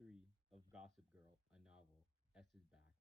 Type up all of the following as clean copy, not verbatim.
3 of Gossip Girl, a novel. S is back.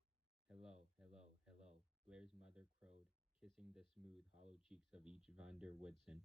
Hello, hello, hello, Blair's mother crowed, kissing the smooth, hollow cheeks of each Vander Woodson.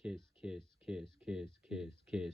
Kiss, kiss, kiss, kiss, kiss, kiss.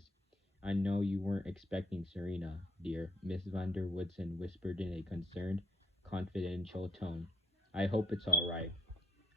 I know you weren't expecting Serena, dear, Miss Vander Woodson whispered in a concerned, confidential tone. I hope it's all right.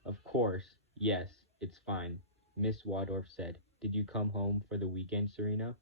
Of course, yes, it's fine, Miss Waldorf said. Did you come home for the weekend, Serena?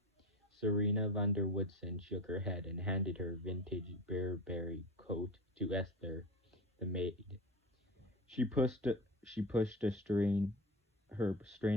Serena van der Woodsen shook her head and handed her vintage Burberry coat to Esther, the maid. She pushed her strained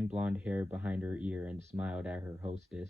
blonde hair behind her ear and smiled at her hostess.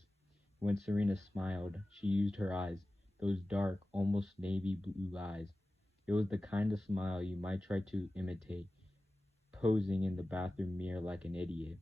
When Serena smiled, she used her eyes, those dark, almost navy blue eyes. It was the kind of smile you might try to imitate, posing in the bathroom mirror like an idiot.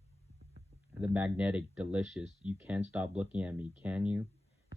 The magnetic, delicious, you can't stop looking at me, can you?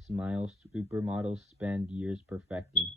Smile supermodels spend years perfecting.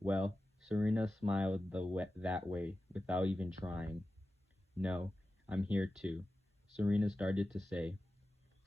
Well, Serena smiled that way without even trying. No, I'm here too, Serena started to say.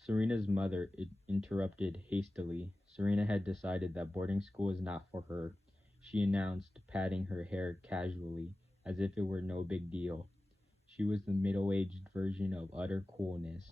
Serena's mother interrupted hastily. Serena had decided that boarding school is not for her, she announced, patting her hair casually, as if it were no big deal. She was the middle-aged version of utter coolness.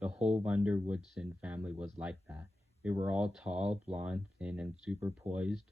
The whole Vander Woodson family was like that. They were all tall, blonde, thin, and super poised,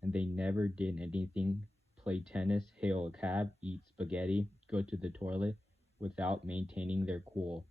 and they never did anything play tennis, hail a cab, eat spaghetti, go to the toilet without maintaining their cool.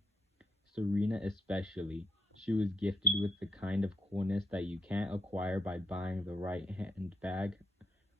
Serena especially. She was gifted with the kind of coolness that you can't acquire by buying the right handbag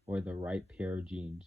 or the right pair of jeans.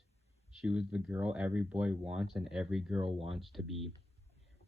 She was the girl every boy wants and every girl wants to be.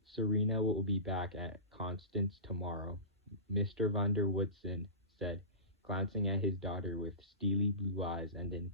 Serena will be back at Constance tomorrow, Mr. van der Woodsen said, glancing at his daughter with steely blue eyes and an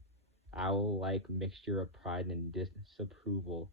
owl-like mixture of pride and disapproval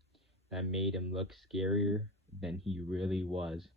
that made him look scarier than he really was.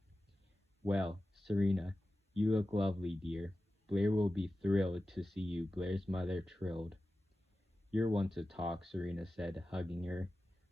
Well, Serena, you look lovely, dear. Blair will be thrilled to see you, Blair's mother trilled. You're one to talk, Serena said, hugging her.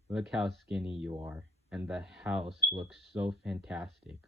Look how skinny you are, and the house looks so fantastic.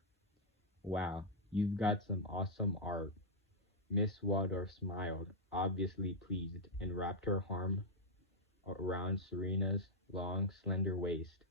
Wow, you've got some awesome art. Miss Waldorf smiled, obviously pleased, and wrapped her arm around Serena's long, slender waist.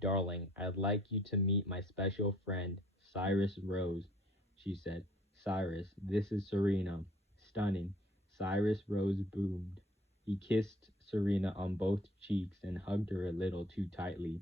Darling, I'd like you to meet my special friend, Cyrus Rose, she said. Cyrus, this is Serena. Stunning. Cyrus Rose boomed. He kissed Serena on both cheeks and hugged her a little too tightly.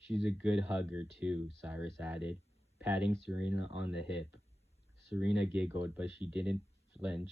She's a good hugger, too, Cyrus added, patting Serena on the hip. Serena giggled, but she didn't flinch.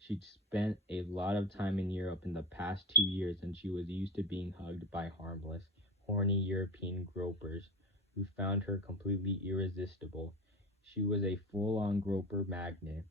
She'd spent a lot of time in Europe in the past 2 years, and she was used to being hugged by harmless, horny European gropers who found her completely irresistible. She was a full-on groper magnet.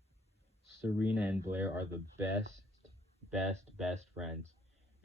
Serena and Blair are the best friends,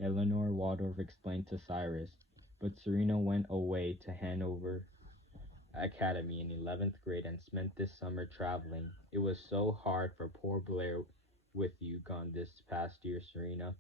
Eleanor Waldorf explained to Cyrus, but Serena went away to Hanover Academy in 11th grade and spent this summer traveling. It was so hard for poor Blair with you gone this past year, Serena,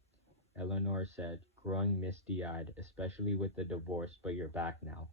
Eleanor said, growing misty-eyed, especially with the divorce, but you're back now.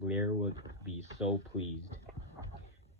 Blair would be so pleased.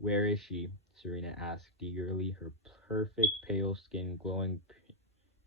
Where is she? Serena asked eagerly, her perfect pale skin glowing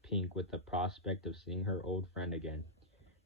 pink with the prospect of seeing her old friend again.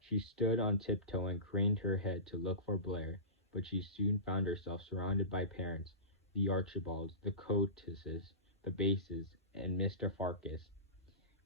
She stood on tiptoe and craned her head to look for Blair, but she soon found herself surrounded by parents, the Archibalds, the Coateses, the Bases, and Mr. Farkas,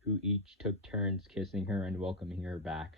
who each took turns kissing her and welcoming her back.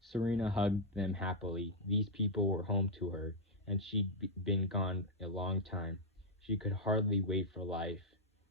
Serena hugged them happily. These people were home to her, and she'd been gone a long time. She could hardly wait for life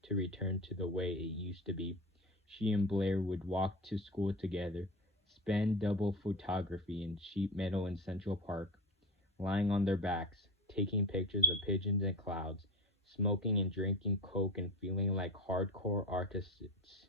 to return to the way it used to be. She and Blair would walk to school together, spend double photography in sheet metal in Central Park, lying on their backs, taking pictures of pigeons and clouds, smoking and drinking Coke and feeling like hardcore artists.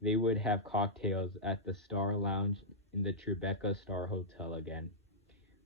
They would have cocktails at the Star Lounge in the Tribeca Star Hotel again,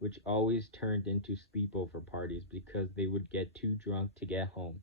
which always turned into sleepover parties because they would get too drunk to get home.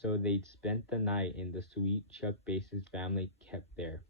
So they'd spend the night in the suite Chuck Bass's family kept there.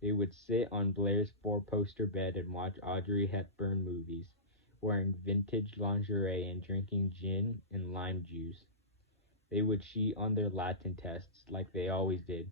They would sit on Blair's four-poster bed and watch Audrey Hepburn movies, wearing vintage lingerie and drinking gin and lime juice. They would cheat on their Latin tests like they always did.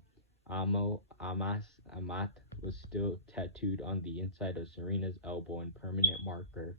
Amo, amas, amat was still tattooed on the inside of Serena's elbow in permanent marker.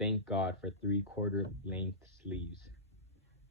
Thank God for three-quarter length sleeves.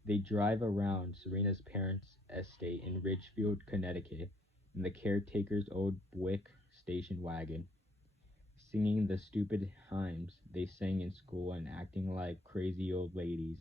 They drive around Serena's parents' estate in Ridgefield, Connecticut, in the caretaker's old Buick station wagon, singing the stupid hymns they sang in school and acting like crazy old ladies.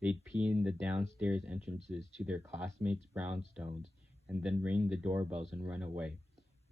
They'd pee in the downstairs entrances to their classmates' brownstones and then ring the doorbells and run away.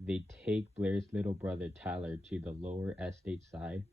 They'd take Blair's little brother Tyler to the lower estate side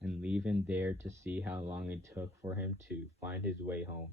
and leave him there to see how long it took for him to find his way home.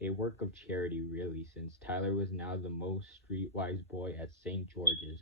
A work of charity, really, since Tyler was now the most streetwise boy at St. George's.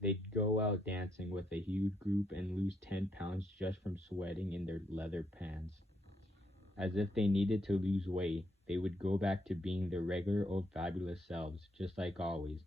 They'd go out dancing with a huge group and lose 10 pounds just from sweating in their leather pants. As if they needed to lose weight, they would go back to being their regular old fabulous selves, just like always.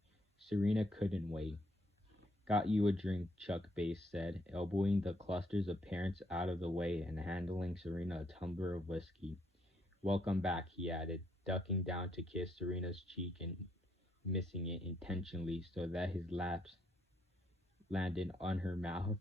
Serena couldn't wait. Got you a drink, Chuck Bass said, elbowing the clusters of parents out of the way and handling Serena a tumbler of whiskey. Welcome back, he added, ducking down to kiss Serena's cheek and missing it intentionally so that his lips landed on her mouth.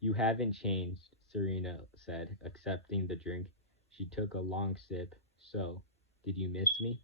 You haven't changed, Serena said, accepting the drink. She took a long sip. So, did you miss me?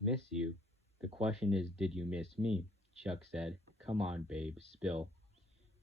Miss you? The question is, did you miss me? Chuck said. Come on, babe, spill.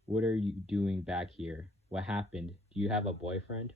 What are you doing back here? What happened? Do you have a boyfriend?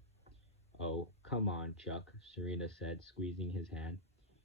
Oh, come on, Chuck, Serena said, squeezing his hand.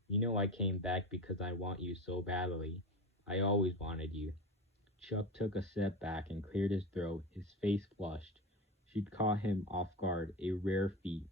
You know I came back because I want you so badly. I always wanted you. Chuck took a step back and cleared his throat, his face flushed. She'd caught him off guard, a rare feat.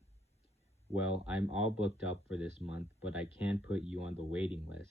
Well, I'm all booked up for this month, but I can't put you on the waiting list,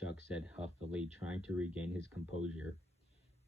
Chuck said huffily, trying to regain his composure.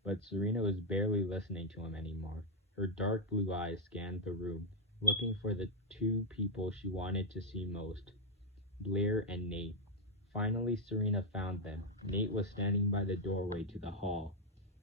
But Serena was barely listening to him anymore. Her dark blue eyes scanned the room, looking for the two people she wanted to see most, Blair and Nate. Finally, Serena found them. Nate was standing by the doorway to the hall,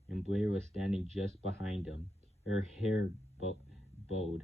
and Blair was standing just behind him, her hair bowed,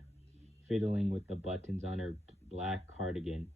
fiddling with the buttons on her black cardigan.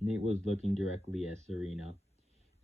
Nate was looking directly at Serena,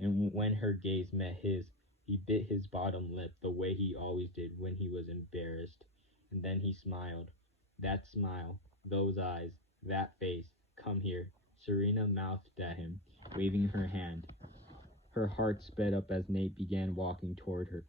and when her gaze met his, he bit his bottom lip the way he always did when he was embarrassed, and then he smiled. That smile, those eyes, that face. Come here, Serena mouthed at him, waving her hand. Her heart sped up as Nate began walking toward her.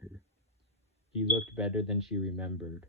He looked better than she remembered.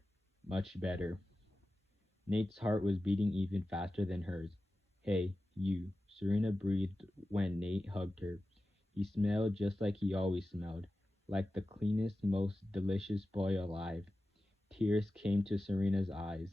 Much better. Nate's heart was beating even faster than hers. Hey, you, Serena breathed when Nate hugged her. He smelled just like he always smelled, like the cleanest, most delicious boy alive. Tears came to Serena's eyes,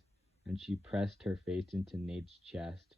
and she pressed her face into Nate's chest.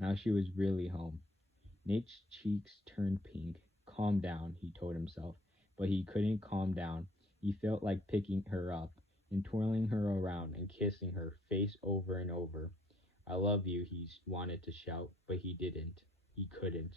Now she was really home. Nate's cheeks turned pink. Calm down, he told himself, but he couldn't calm down. He felt like picking her up and twirling her around and kissing her face over and over. I love you, he wanted to shout, but he didn't. He couldn't.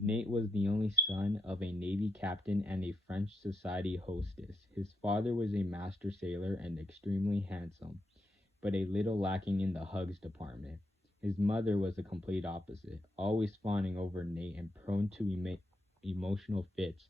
Nate was the only son of a Navy captain and a French society hostess. His father was a master sailor and extremely handsome, but a little lacking in the hugs department. His mother was the complete opposite, always fawning over Nate and prone to emotional fits,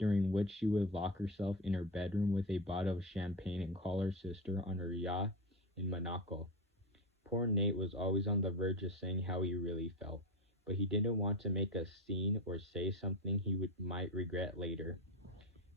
during which she would lock herself in her bedroom with a bottle of champagne and call her sister on her yacht in Monaco. Poor Nate was always on the verge of saying how he really felt, but he didn't want to make a scene or say something might regret later.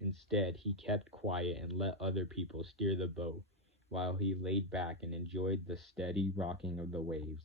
Instead, he kept quiet and let other people steer the boat, while he laid back and enjoyed the steady rocking of the waves.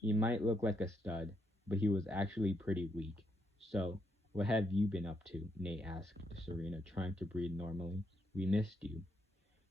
He might look like a stud, but he was actually pretty weak. So, what have you been up to? Nate asked Serena, trying to breathe normally. We missed you.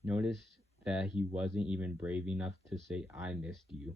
Notice that he wasn't even brave enough to say, I missed you.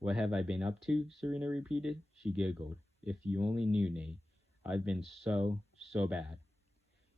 What have I been up to? Serena repeated. She giggled. If you only knew, Nate. I've been so bad.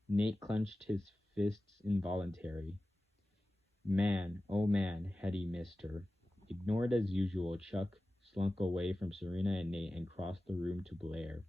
Nate clenched his fists involuntarily. Man, oh man, had he missed her. Ignored as usual, Chuck slunk away from Serena and Nate and crossed the room to Blair,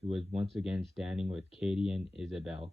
who was once again standing with Katie and Isabel.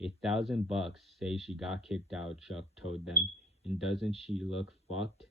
$1,000 say she got kicked out, Chuck told them, and doesn't she look fucked?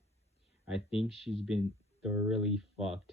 I think she's been thoroughly fucked.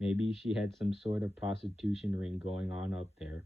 Maybe she had some sort of prostitution ring going on up there.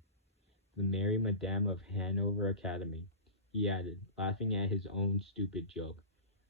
The Mary Madame of Hanover Academy, he added, laughing at his own stupid joke.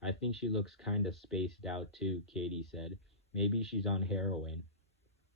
I think she looks kinda spaced out too, Katie said. Maybe she's on heroin.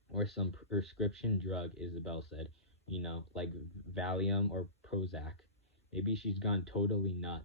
Or some prescription drug, Isabel said. Like Valium or Prozac. Maybe she's gone totally nuts.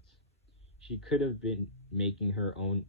She could have been making her own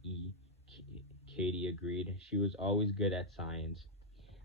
Katie agreed. She was always good at science.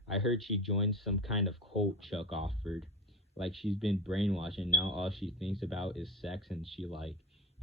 I heard she joined some kind of cult, Chuck offered. Like she's been brainwashed and now all she thinks about is sex and she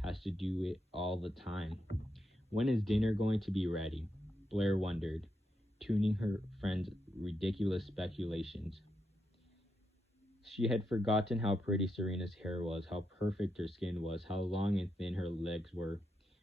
has to do it all the time. When is dinner going to be ready? Blair wondered, tuning her friend's ridiculous speculations. She had forgotten how pretty Serena's hair was, how perfect her skin was, how long and thin her legs were,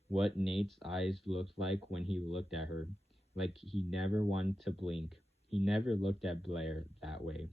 what Nate's eyes looked like when he looked at her, like he never wanted to blink. He never looked at Blair that way.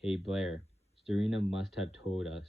Hey Blair, Serena must have told us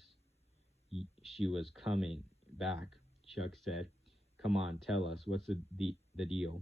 she was coming back, Chuck said. Come on, tell us, what's the deal?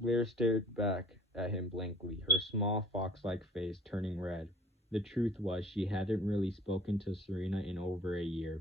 Blair stared back at him blankly, her small fox-like face turning red. The truth was, she hadn't really spoken to Serena in over a year.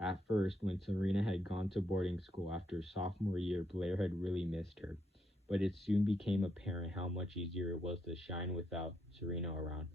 At first, when Serena had gone to boarding school after sophomore year, Blair had really missed her. But it soon became apparent how much easier it was to shine without Serena around.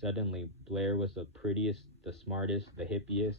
Suddenly, Blair was the prettiest, the smartest, the hippiest,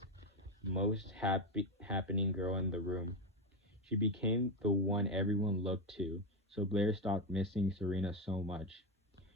most happening girl in the room. She became the one everyone looked to, so Blair stopped missing Serena so much.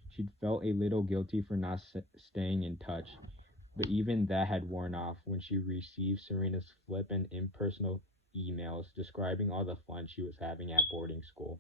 She'd felt a little guilty for not staying in touch, but even that had worn off when she received Serena's flippant, impersonal emails describing all the fun she was having at boarding school.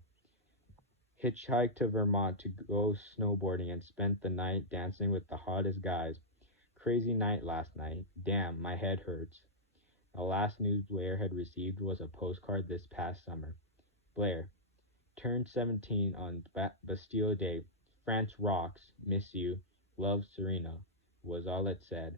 Hitchhiked to Vermont to go snowboarding and spent the night dancing with the hottest guys. Crazy night last night. Damn, my head hurts. The last news Blair had received was a postcard this past summer. Blair, turned 17 on Bastille Day. France rocks. Miss you. Love, Serena, was all it said.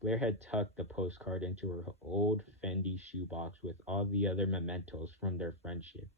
Blair had tucked the postcard into her old Fendi shoebox with all the other mementos from their friendship.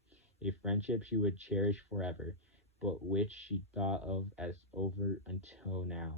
A friendship she would cherish forever, but which she thought of as over until now.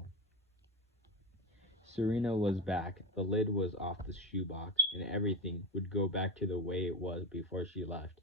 Serena was back. The lid was off the shoebox, and everything would go back to the way it was before she left.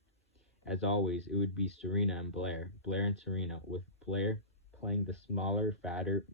As always, it would be Serena and Blair, Blair and Serena, with Blair playing the smaller, fatter,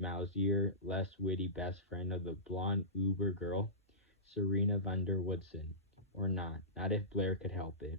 mousier, less witty best friend of the blonde Uber girl, Serena van der Woodsen. Or not if Blair could help it.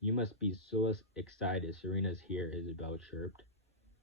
You must be so excited Serena's here, Isabel chirped.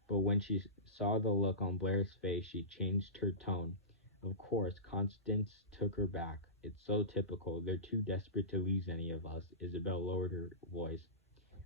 But when she saw the look on Blair's face, she changed her tone. Of course, Constance took her back. It's so typical. They're too desperate to lose any of us. Isabel lowered her voice.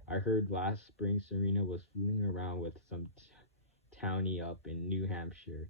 I heard last spring Serena was fooling around with some townie up in New Hampshire.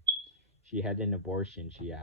She had an abortion, she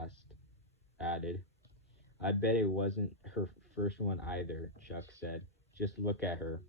added. I bet it wasn't her first one either, Chuck said. Just look at her.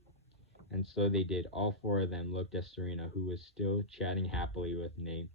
And so they did. All four of them looked at Serena, who was still chatting happily with Nate.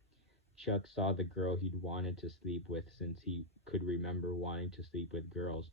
Chuck saw the girl he'd wanted to sleep with since he could remember wanting to sleep with girls.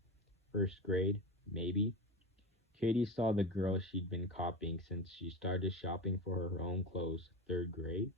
First grade, maybe? Katie saw the girl she'd been copying since she started shopping for her own clothes. Third grade?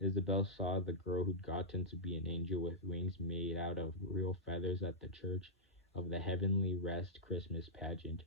Isabel saw the girl who'd gotten to be an angel with wings made out of real feathers at the Church of the Heavenly Rest Christmas pageant,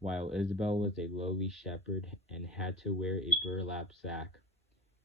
while Isabel was a lowly shepherd and had to wear a burlap sack.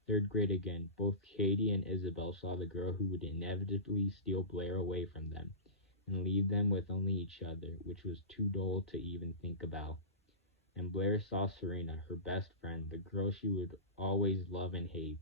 Third grade again, both Katie and Isabel saw the girl who would inevitably steal Blair away from them and leave them with only each other, which was too dull to even think about. And Blair saw Serena, her best friend, the girl she would always love and hate,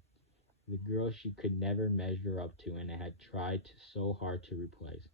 the girl she could never measure up to and had tried so hard to replace,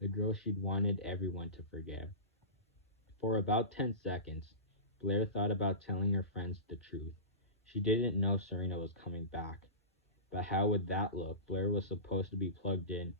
the girl she'd wanted everyone to forget. For about 10 seconds, Blair thought about telling her friends the truth. She didn't know Serena was coming back. But how would that look? Blair was supposed to be plugged in.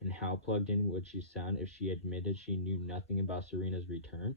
And how plugged in would she sound if she admitted she knew nothing about Serena's return,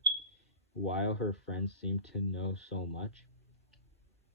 while her friends seemed to know so much?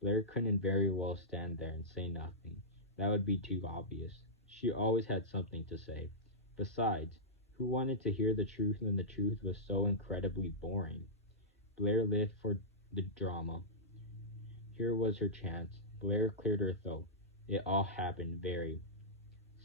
Blair couldn't very well stand there and say nothing. That would be too obvious. She always had something to say. Besides, who wanted to hear the truth when the truth was so incredibly boring? Blair lived for The drama. Here was her chance. Blair cleared her throat. It all happened very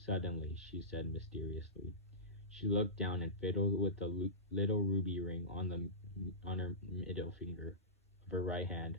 suddenly, she said mysteriously. She looked down and fiddled with the little ruby ring on her middle finger of her right hand.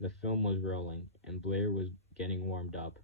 The film was rolling, and Blair was getting warmed up.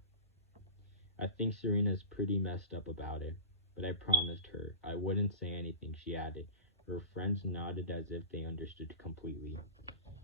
I think Serena's pretty messed up about it, but I promised her I wouldn't say anything, she added. Her friends nodded as if they understood completely.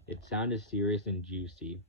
It sounded serious and juicy,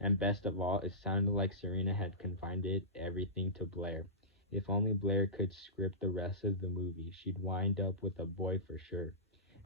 and best of all, it sounded like Serena had confided everything to Blair. If only Blair could script the rest of the movie, she'd wind up with a boy for sure.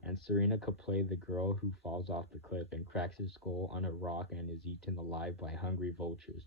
And Serena could play the girl who falls off the cliff and cracks her skull on a rock and is eaten alive by hungry vultures,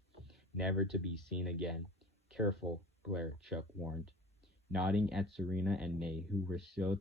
never to be seen again. Careful, Blair, Chuck warned, nodding at Serena and Nate, who were still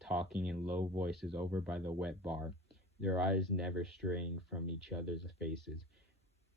talking in low voices over by the wet bar, their eyes never straying from each other's faces.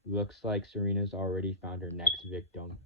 Looks like Serena's already found her next victim.